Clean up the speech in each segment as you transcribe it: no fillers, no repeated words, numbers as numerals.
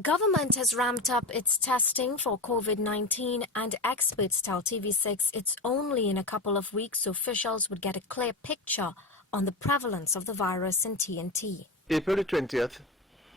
Government has ramped up its testing for COVID-19 and experts tell TV6 it's only in a couple of weeks officials would get a clear picture on the prevalence of the virus in TNT. April the 20th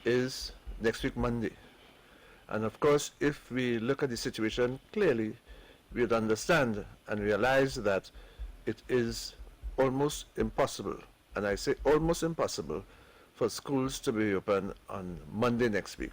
is next week Monday. And of course, if we look at the situation clearly, we would understand and realize that it is almost impossible, and I say almost impossible, for schools to be open on Monday next week.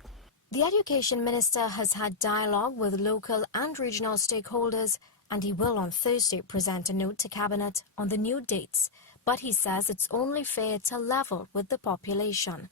The Education Minister has had dialogue with local and regional stakeholders, and he will on Thursday present a note to Cabinet on the new dates. But he says it's only fair to level with the population.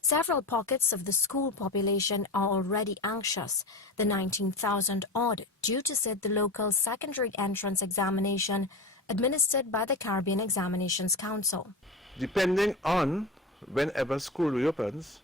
Several pockets of the school population are already anxious, the 19,000 odd, due to sit the local secondary entrance examination administered by the Caribbean Examinations Council. Depending on whenever school reopens,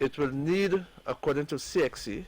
it will need, according to CXC,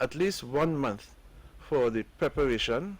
at least 1 month for the preparation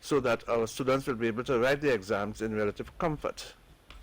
so that our students will be able to write the exams in relative comfort.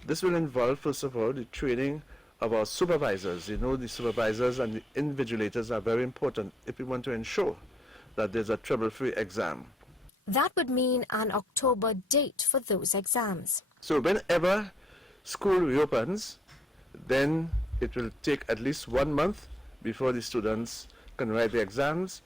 This will involve, first of all, the training of our supervisors. You know, the supervisors and the invigilators are very important if we want to ensure that there's a trouble-free exam. That would mean an October date for those exams. So whenever school reopens, then it will take at least 1 month before the students can write the exams.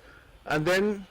And then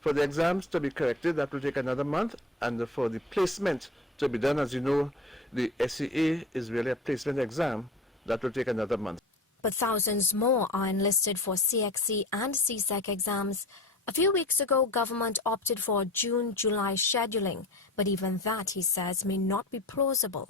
for the exams to be corrected, that will take another month. And for the placement to be done, as you know, the SEA is really a placement exam. That will take another month. But thousands more are enlisted for CXC and CSEC exams. A few weeks ago, government opted for June-July scheduling. But even that, he says, may not be plausible.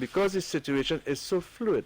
Because the situation is so fluid,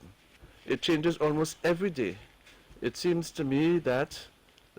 it changes almost every day. It seems to me that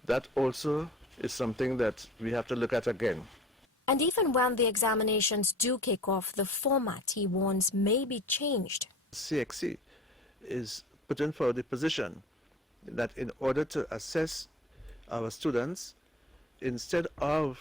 that also is something that we have to look at again. And even when the examinations do kick off, the format, he warns, may be changed. CXC is putting forward the position that in order to assess our students, instead of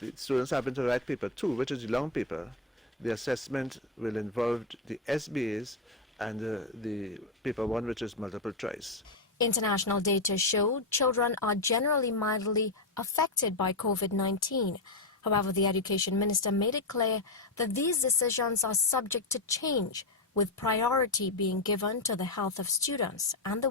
the students having to write paper 2, which is the long paper, the assessment will involve the SBAs and the paper 1, which is multiple choice. International data show children are generally mildly affected by COVID-19. However, the Education Minister made it clear that these decisions are subject to change, with priority being given to the health of students and the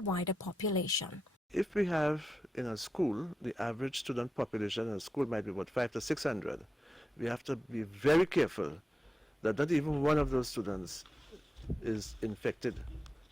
wider population. If we have in a school, the average student population in a school might be about 500 to 600, we have to be very careful that not even one of those students is infected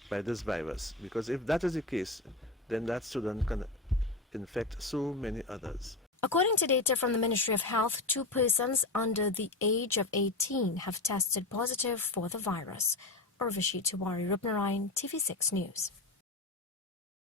by this virus. Because if that is the case, then that student can infect so many others. According to data from the Ministry of Health, 2 persons under the age of 18 have tested positive for the virus. Urvashi Tiwari Rupnarayan, TV6 News.